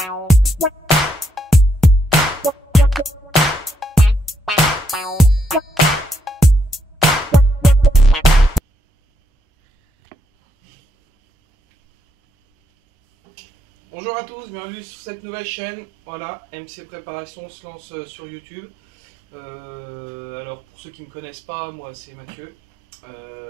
Bonjour à tous, bienvenue sur cette nouvelle chaîne. Voilà, MC Préparation se lance sur YouTube. Alors pour ceux qui ne me connaissent pas, moi c'est Mathieu,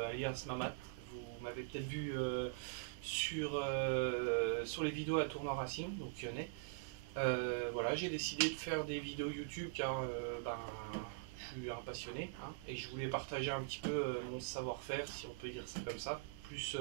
alias Mamat. Vous m'avez peut-être vu sur les vidéos à Tournoi Racing, donc lyonnais. Voilà, j'ai décidé de faire des vidéos YouTube car je suis un passionné, hein, et je voulais partager un petit peu mon savoir-faire, si on peut dire ça comme ça, plus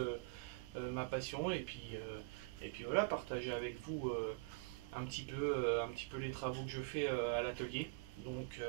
ma passion, et puis voilà, partager avec vous un petit peu les travaux que je fais à l'atelier. Donc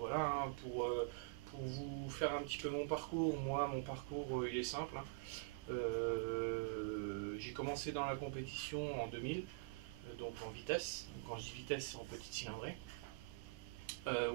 voilà, hein, pour vous faire un petit peu mon parcours. Moi, mon parcours il est simple, hein. J'ai commencé dans la compétition en 2000, donc en vitesse. Donc, quand je dis vitesse, c'est en petite cylindrée.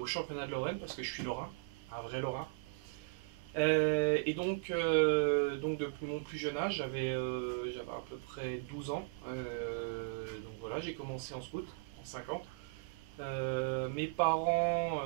Au championnat de Lorraine, parce que je suis lorrain, un vrai lorrain. Et donc depuis mon plus jeune âge, j'avais à peu près 12 ans. Donc voilà, j'ai commencé en scout, en 50. Mes parents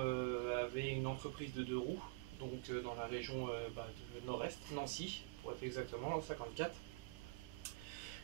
avaient une entreprise de 2 roues, donc dans la région de Nord-Est, Nancy, pour être exactement, en 54.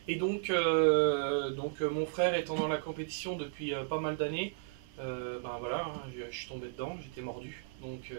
Et donc mon frère étant dans la compétition depuis pas mal d'années, voilà, hein, je suis tombé dedans, j'étais mordu. Donc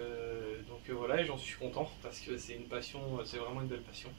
voilà, et j'en suis content parce que c'est une passion, c'est vraiment une belle passion.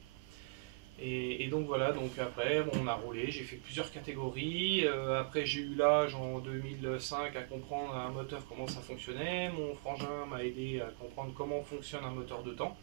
Et donc voilà, donc après bon, on a roulé, j'ai fait plusieurs catégories. Après j'ai eu l'âge en 2005 à comprendre un moteur comment ça fonctionnait. Mon frangin m'a aidé à comprendre comment fonctionne un moteur de temps.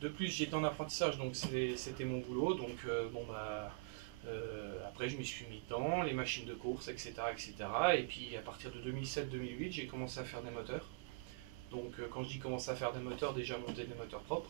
De plus j'étais en apprentissage, donc c'était mon boulot. Donc après je m'y suis mis dedans, les machines de course, etc. Et puis à partir de 2007-2008 j'ai commencé à faire des moteurs. Donc quand je dis commencer à faire des moteurs, déjà monter des moteurs propres.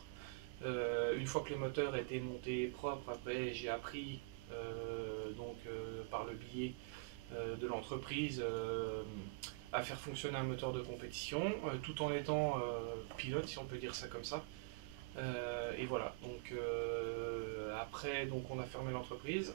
Une fois que les moteurs étaient montés propres, après j'ai appris par le biais de l'entreprise à faire fonctionner un moteur de compétition, tout en étant pilote, si on peut dire ça comme ça. Et voilà, donc après donc on a fermé l'entreprise.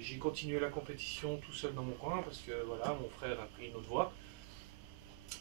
J'ai continué la compétition tout seul dans mon coin parce que voilà, mon frère a pris une autre voie.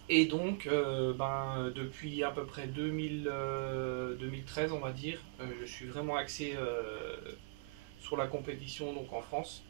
Et donc, depuis à peu près 2013, on va dire, je suis vraiment axé sur la compétition donc en France,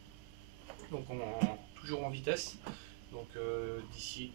donc toujours en vitesse. Donc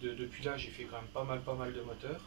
depuis là, j'ai fait quand même pas mal de moteurs.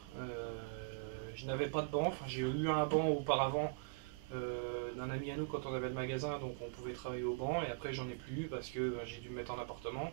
Je n'avais pas de banc, enfin j'ai eu un banc auparavant d'un ami à nous quand on avait le magasin, donc on pouvait travailler au banc, et après j'en ai plus eu parce que j'ai dû me mettre en appartement.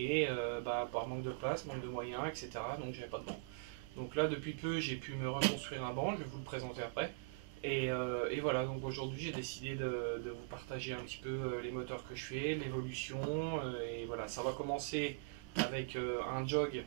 Et par manque de place, manque de moyens, etc. Donc j'avais pas de banc. Donc là depuis peu j'ai pu me reconstruire un banc, je vais vous le présenter après. Et voilà, donc aujourd'hui j'ai décidé de vous partager un petit peu les moteurs que je fais, l'évolution, et voilà, ça va commencer avec un jog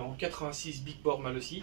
en 86 Big Bore mal aussi.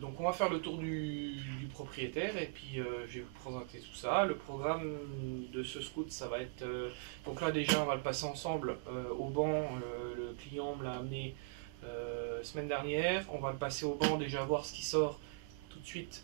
Donc on va faire le tour du propriétaire, et puis je vais vous présenter tout ça. Le programme de ce scout, ça va être... donc là déjà on va le passer ensemble au banc. Le client me l'a amené semaine dernière. On va le passer au banc, déjà voir ce qui sort tout de suite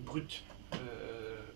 brut,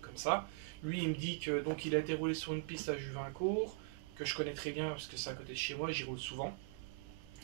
comme ça. Lui il me dit que donc il a été roulé sur une piste à Juvincourt, que je connais très bien parce que c'est à côté de chez moi, j'y roule souvent.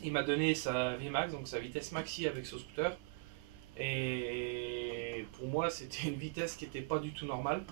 Il m'a donné sa VMAX, donc sa vitesse maxi avec ce scooter. Et pour moi, c'était une vitesse qui n'était pas du tout normale.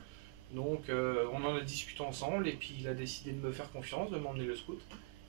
Donc on en a discuté ensemble, et puis il a décidé de me faire confiance, de m'emmener le scoot.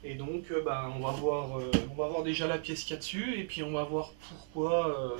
Et donc on va voir déjà la pièce qu'il y a dessus, et puis on va voir pourquoi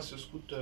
ce scoot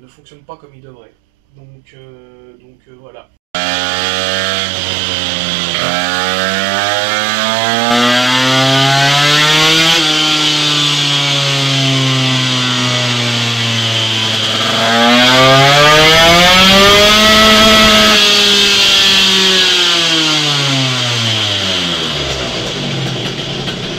ne fonctionne pas comme il devrait. Donc voilà.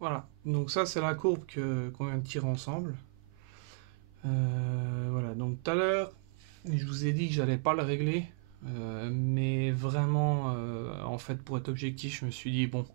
Voilà, donc ça c'est la courbe qu'on vient de tirer ensemble. Voilà, donc tout à l'heure, je vous ai dit que j'allais pas le régler, mais vraiment, en fait, pour être objectif, je me suis dit, bon,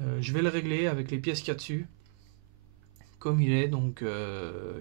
Je vais le régler avec les pièces qu'il y a dessus, comme il est, donc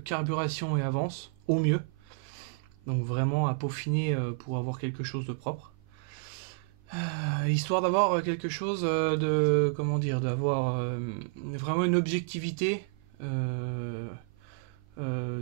carburation et avance, au mieux. Donc vraiment à peaufiner pour avoir quelque chose de propre. Histoire d'avoir quelque chose de, comment dire, d'avoir vraiment une objectivité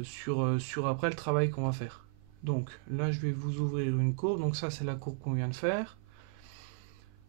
sur après le travail qu'on va faire. Donc là je vais vous ouvrir une courbe, donc ça c'est la courbe qu'on vient de faire.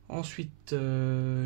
Ensuite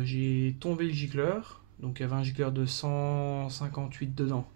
j'ai tombé le gicleur, donc il y avait un gicleur de 158 dedans.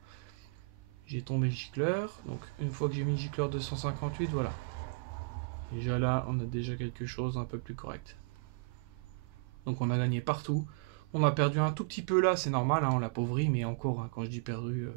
J'ai tombé le gicleur, donc une fois que j'ai mis le gicleur de 158, voilà. Déjà là on a déjà quelque chose un peu plus correct. Donc on a gagné partout. On a perdu un tout petit peu là, c'est normal, hein, on l'appauvrit, mais encore, hein, quand je dis perdu,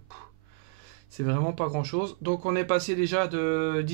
c'est vraiment pas grand chose. Donc on est passé déjà de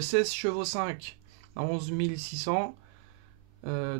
16 chevaux 5 à 11 600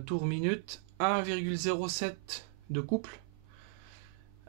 tours minute, 1,07 de couple,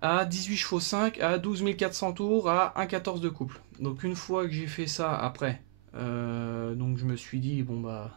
à 18 chevaux 5 à 12 400 tours à 1,14 de couple. Donc une fois que j'ai fait ça après, donc je me suis dit, bon bah,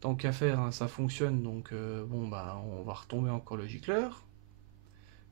tant qu'à faire, hein, ça fonctionne, donc bon bah on va retomber encore le gicleur.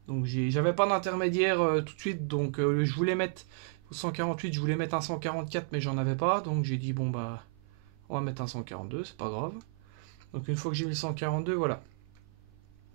Donc j'avais pas d'intermédiaire tout de suite, donc je voulais mettre au 148, je voulais mettre un 144, mais j'en avais pas, donc j'ai dit bon bah on va mettre un 142, c'est pas grave. Donc une fois que j'ai mis le 142, voilà.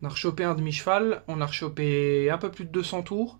On a rechopé un demi-cheval, on a rechopé un peu plus de 200 tours,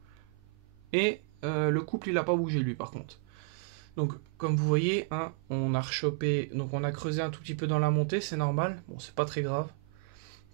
et le couple il a pas bougé lui par contre. Donc comme vous voyez, hein, on a rechopé, donc on a creusé un tout petit peu dans la montée, c'est normal, bon c'est pas très grave.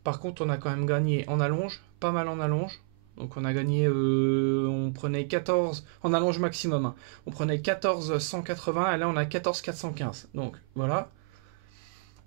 Par contre on a quand même gagné en allonge, pas mal en allonge. Donc on a gagné, on prenait 14, en allonge maximum, hein. On prenait 14 180 et là on a 14 415. Donc voilà.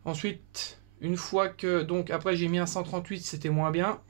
Ensuite, une fois que, donc après j'ai mis un 138, c'était moins bien.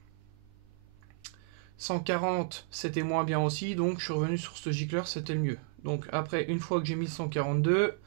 140, c'était moins bien aussi, donc je suis revenu sur ce gicleur, c'était le mieux. Donc après, une fois que j'ai mis le 142,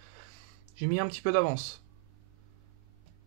j'ai mis un petit peu d'avance.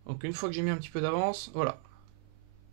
Donc une fois que j'ai mis un petit peu d'avance, voilà.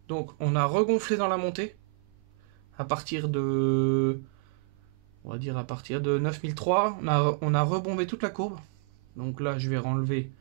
Donc on a regonflé dans la montée. À partir de, on va dire à partir de 9003, on a rebombé toute la courbe. Donc là, je vais renlever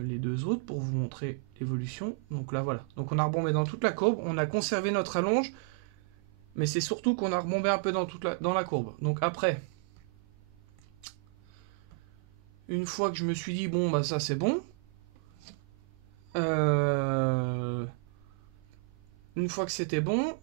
les deux autres pour vous montrer l'évolution. Donc là, voilà. Donc on a rebombé dans toute la courbe, on a conservé notre allonge, mais c'est surtout qu'on a rebombé un peu dans la courbe. Donc après, une fois que je me suis dit, bon, bah ça c'est bon, une fois que c'était bon,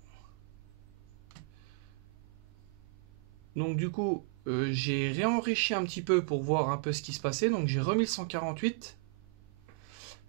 donc du coup, j'ai réenrichi un petit peu pour voir un peu ce qui se passait. Donc j'ai remis le 148.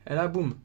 Et là, boum.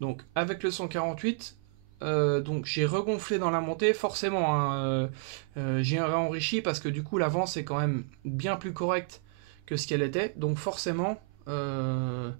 Donc avec le 148, donc j'ai regonflé dans la montée. Forcément, hein, j'ai réenrichi parce que du coup l'avance est quand même bien plus correcte que ce qu'elle était. Donc forcément, on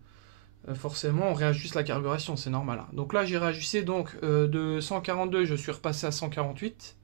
réajuste la carburation, c'est normal, hein. Donc là j'ai réajusté, donc de 142 je suis repassé à 148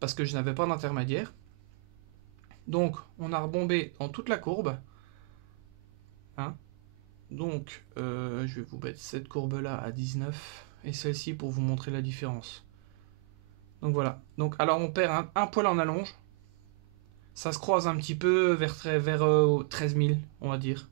parce que je n'avais pas d'intermédiaire. Donc on a rebombé dans toute la courbe, hein. Donc je vais vous mettre cette courbe là à 19 et celle-ci pour vous montrer la différence. Donc voilà, donc alors on perd un poil en allonge, ça se croise un petit peu vers 13 000 on va dire.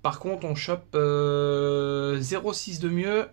Par contre on chope 0,6 de mieux,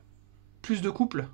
plus de couple.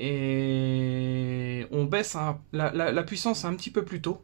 Et on baisse la puissance un petit peu plus tôt,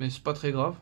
mais c'est pas très grave.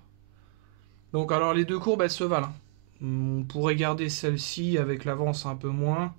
Donc alors les deux courbes elles se valent, hein. On pourrait garder celle-ci avec l'avance un peu moins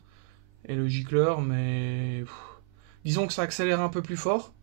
et le gicleur, mais disons que ça accélère un peu plus fort.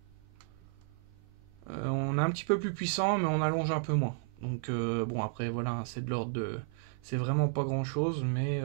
On est un petit peu plus puissant, mais on allonge un peu moins. Donc bon après voilà, c'est de l'ordre de, c'est vraiment pas grand chose, mais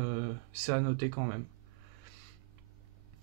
c'est à noter quand même.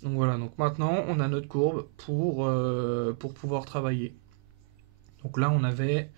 Donc voilà, donc maintenant on a notre courbe pour pouvoir travailler. Donc là on avait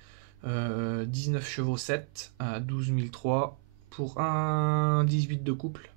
19 chevaux 7 à 12 003 pour un 18 de couple.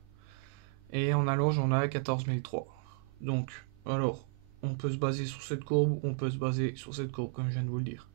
Et en allonge on a 14 003. Donc alors on peut se baser sur cette courbe, on peut se baser sur cette courbe comme je viens de vous le dire.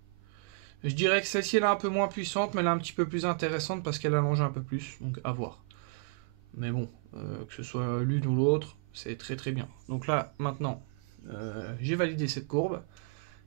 Je dirais que celle-ci elle est un peu moins puissante, mais elle est un petit peu plus intéressante parce qu'elle allonge un peu plus, donc à voir. Mais bon, que ce soit l'une ou l'autre, c'est très très bien. Donc là, maintenant, j'ai validé cette courbe.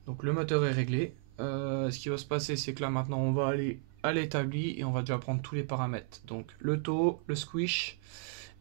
Donc le moteur est réglé. Ce qui va se passer, c'est que là maintenant, on va aller à l'établi et on va déjà prendre tous les paramètres. Donc le taux, le squish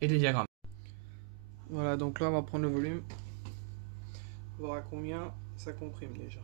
et les diagrammes. Voilà, donc là on va prendre le volume. Voir à combien ça comprime déjà.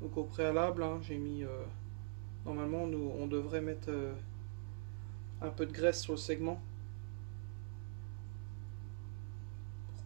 Donc au préalable, hein, j'ai mis... normalement, on devrait mettre un peu de graisse sur le segment.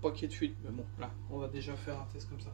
Pour pas qu'il y ait de fuite. Mais bon, là, on va déjà faire un test comme ça.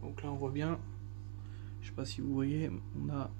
Donc là, on voit bien. Je sais pas si vous voyez, on a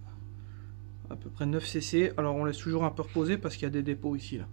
à peu près 9 cc. Alors on laisse toujours un peu reposer parce qu'il y a des dépôts ici. Là.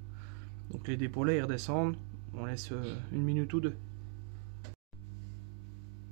Donc les dépôts là, ils redescendent. On laisse une minute ou deux.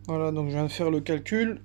Voilà, donc je viens de faire le calcul.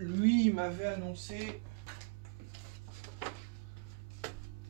Lui, il m'avait annoncé...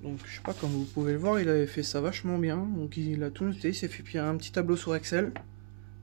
Donc je sais pas, comme vous pouvez le voir, il avait fait ça vachement bien. Donc il a tout noté, il s'est fait un petit tableau sur Excel.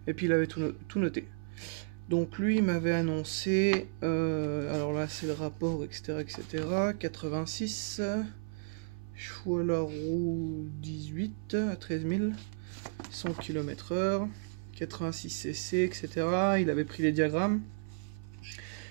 Et puis il avait tout noté. Donc lui, il m'avait annoncé... alors là, c'est le rapport, etc. etc. 86 chevaux à la roue 18 à 13 000. 100 km/h. 86 cc, etc. Il avait pris les diagrammes.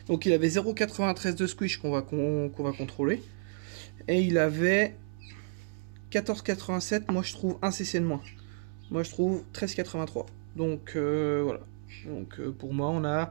Donc il avait 0,93 de squish qu'on va contrôler. Et il avait 14,87. Moi je trouve 1 cc de moins. Moi je trouve 13,83. Donc voilà. Donc pour moi on a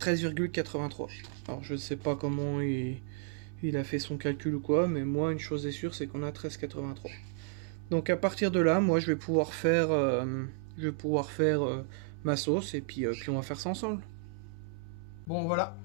13,83. Alors je ne sais pas comment il a fait son calcul ou quoi. Mais moi une chose est sûre, c'est qu'on a 13,83. Donc à partir de là, moi je vais pouvoir faire... ma sauce et puis on va faire ça ensemble. Bon voilà,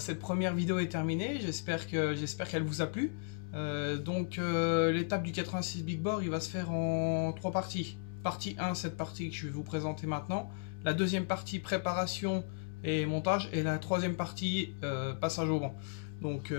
cette première vidéo est terminée, j'espère qu'elle vous a plu. L'étape du 86 Big Bore, il va se faire en 3 parties. Partie 1, cette partie que je vais vous présenter maintenant. La deuxième partie, préparation et montage. Et la troisième partie, passage au vent. Donc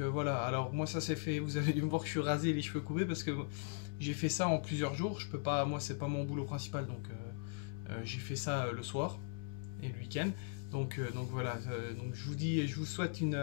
voilà, alors moi ça s'est fait, vous avez dû me voir que je suis rasé les cheveux coupés parce que j'ai fait ça en plusieurs jours. Je peux pas, moi c'est pas mon boulot principal, donc j'ai fait ça le soir et le week-end. Donc voilà, donc je vous souhaite une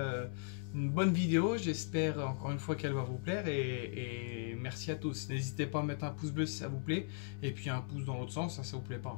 bonne vidéo. J'espère encore une fois qu'elle va vous plaire et merci à tous. N'hésitez pas à mettre un pouce bleu si ça vous plaît et puis un pouce dans l'autre sens ça vous plaît pas.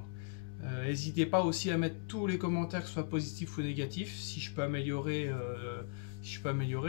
N'hésitez pas aussi à mettre tous les commentaires, que ce soit positifs ou négatifs. Si je peux améliorer,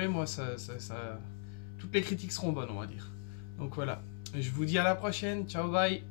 moi toutes les critiques seront bonnes, on va dire. Donc voilà, je vous dis à la prochaine, ciao, bye.